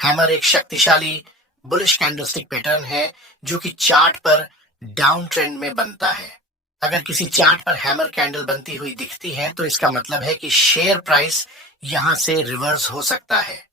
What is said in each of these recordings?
Hammer एक शक्तिशाली bullish candlestick pattern है जो कि चार्ट पर डाउन ट्रेंड में बनता है। अगर किसी चार्ट पर हैमर कैंडल बनती हुई दिखती है तो इसका मतलब है कि शेयर प्राइस यहां से रिवर्स हो सकता है।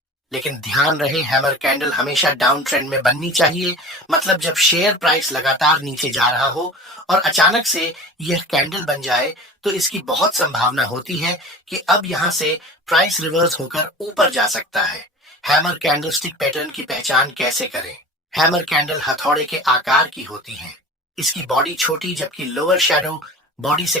लेकिन ध्यान रहे, हैमर कैंडल हमेशा डाउन ट्रेंड में बननी चाहिए। मतलब जब शेयर प्राइस लगातार नीचे जा रहा हो और अचानक से यह कैंडल बन जाए तो इसकी बहुत संभावना होती है कि अब यहां से प्राइस रिवर्स होकर ऊपर जा सकता है। हैमर कैंडलस्टिक पैटर्न की पहचान कैसे करें? हैमर कैंडल हथौड़े के आकार की होती है। इसकी बॉडी छोटी जबकि लोअर शैडो बॉडी से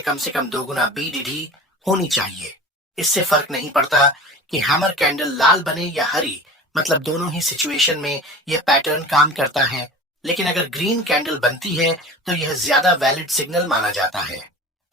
कम 2 गुना बीडीडी होनी चाहिए। इससे फर्क नहीं पड़ता कि हैमर कैंडल लाल बने या हरी, मतलब दोनों ही सिचुएशन में यह पैटर्न काम करता है। लेकिन अगर ग्रीन कैंडल बनती है तो यह ज्यादा वैलिड सिग्नल माना जाता है।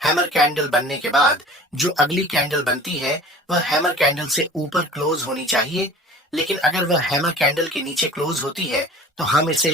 हैमर कैंडल बनने के बाद जो अगली कैंडल बनती है वह हैमर कैंडल से ऊपर क्लोज होनी चाहिए। लेकिन अगर वह हैमर कैंडल के नीचे क्लोज होती है तो हम इसे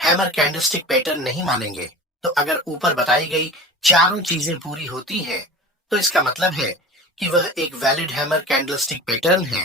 हैमर कैंडलस्टिक पैटर्न नहीं मानेंगे। तो अगर ऊपर बताई गई चारों चीजें पूरी होती है तो इसका मतलब है कि वह एक वैलिड हैमर कैंडलस्टिक पैटर्न है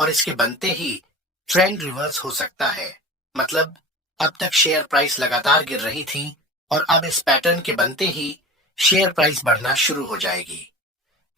और इसके बनते ही ट्रेंड रिवर्स हो सकता है। मतलब अब तक शेयर प्राइस लगातार गिर रही थी और अब इस पैटर्न के बनते ही शेयर प्राइस बढ़ना शुरू हो जाएगी।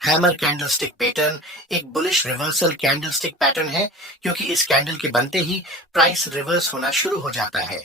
हैमर कैंडलस्टिक पैटर्न एक बुलिश रिवर्सल कैंडलस्टिक पैटर्न है क्योंकि इस कैंडल के बनते ही प्राइस रिवर्स होना शुरू हो जाता है।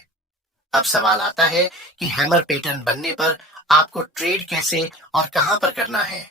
अब सवाल आता है कि हैमर पैटर्न बनने पर आपको ट्रेड कैसे और कहां पर करना है।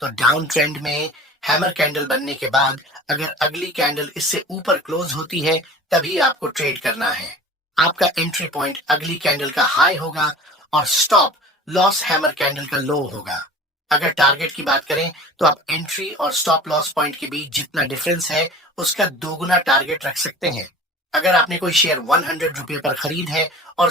तो डाउन ट्रेंड में हैमर कैंडल बनने के बाद अगर अगली कैंडल इससे ऊपर क्लोज होती है तभी आपको ट्रेड करना है। आपका एंट्री पॉइंट अगली कैंडल का हाई होगा और स्टॉप लॉस हैमर कैंडल का लो होगा। अगर टारगेट की बात करें तो आप एंट्री और स्टॉप लॉस पॉइंट के बीच जितना डिफरेंस है उसका 2 गुना टारगेट रख सकते हैं। अगर आपने कोई शेयर 100 रुपये पर खरीद है और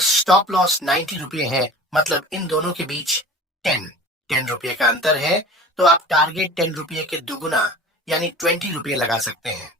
स्टॉप लॉस 90 रुपये है, मतलब इन दोनों के बीच 10 रुपये का अंतर है, तो आप टारगेट 10 रुपये के 2 गुना यानी 20 रुपये लगा सकते हैं।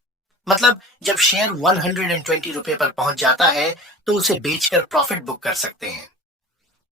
मतलब जब शेयर 120 रुपये पर पहुंच जाता है तो उसे बेचकर प्रॉफिट बुक कर सकते हैं।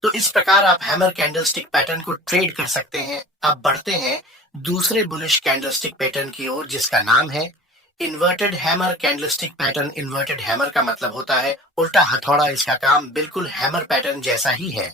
तो इस प्रकार आप हैमर कैंडलस्टिक पैटर्न को ट्रेड कर सकते हैं। अब बढ़ते हैं दूसरे बुलिश कैंडलस्टिक पैटर्न की ओर जिसका नाम है inverted hammer candlestick pattern. Inverted hammer का मतलब होता है उल्टा हथौड़ा। इसका काम बिल्कुल हैमर पैटर्न जैसा ही है।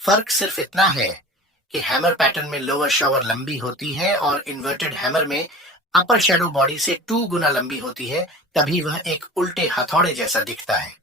फर्क सिर्फ इतना है कि हैमर पैटर्न में लोअर शॉवर लंबी होती है और इन्वर्टेड हैमर में अपर शैडो बॉडी से 2 गुना लंबी होती है, तभी वह एक उल्टे हथौड़े जैसा दिखता है।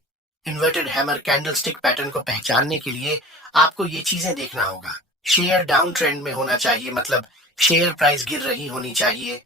इन्वर्टेड हैमर कैंडलस्टिक पैटर्न को पहचानने के लिए आपको ये चीजें देखना होगा। शेयर डाउन ट्रेंड में होना चाहिए, मतलब शेयर प्राइस गिर रही होनी चाहिए।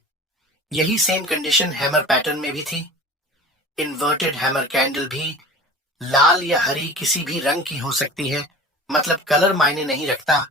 यही सेम कंडीशन हैमर पैटर्न में भी थी। इन्वर्टेड हैमर कैंडल भी लाल या हरी किसी भी रंग की हो सकती है, मतलब कलर मायने नहीं रखता।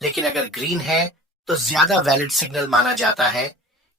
लेकिन अगर ग्रीन है तो ज्यादा वैलिड सिग्नल माना जाता है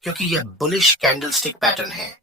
क्योंकि यह बुलिश कैंडलस्टिक पैटर्न है।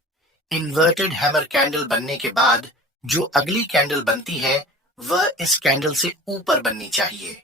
इन्वर्टेड हैमर कैंडल बनने के बाद जो अगली कैंडल बनती है वह इस कैंडल से ऊपर बननी चाहिए।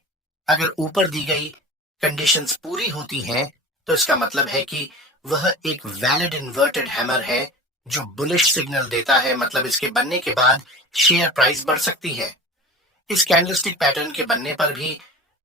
अगर ऊपर दी गई कंडीशंस पूरी होती हैं तो इसका मतलब है कि वह एक वैलिड इन्वर्टेड हैमर है जो बुलिश सिग्नल देता है। मतलब इसके बनने के बाद शेयर प्राइस बढ़ सकती है। इस कैंडलस्टिक पैटर्न के बनने पर भी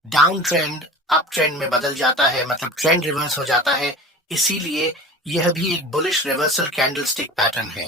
डाउन ट्रेंड अप ट्रेंड में बदल जाता है, मतलब ट्रेंड रिवर्स हो जाता है। इसीलिए यह भी एक बुलिश रिवर्सल कैंडलस्टिक पैटर्न है।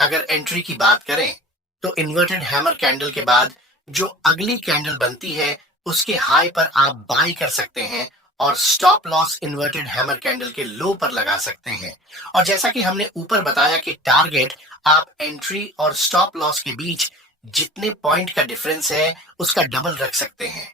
अगर एंट्री की बात करें तो इन्वर्टेड हैमर कैंडल के बाद जो अगली कैंडल बनती है उसके हाई पर आप बाई कर सकते हैं और stop loss inverted hammer candle के लो पर लगा सकते हैं। और जैसा कि हमने ऊपर बताया कि टारगेट आप एंट्री और स्टॉप लॉस के बीच जितने पॉइंट का डिफरेंस है उसका डबल रख सकते हैं।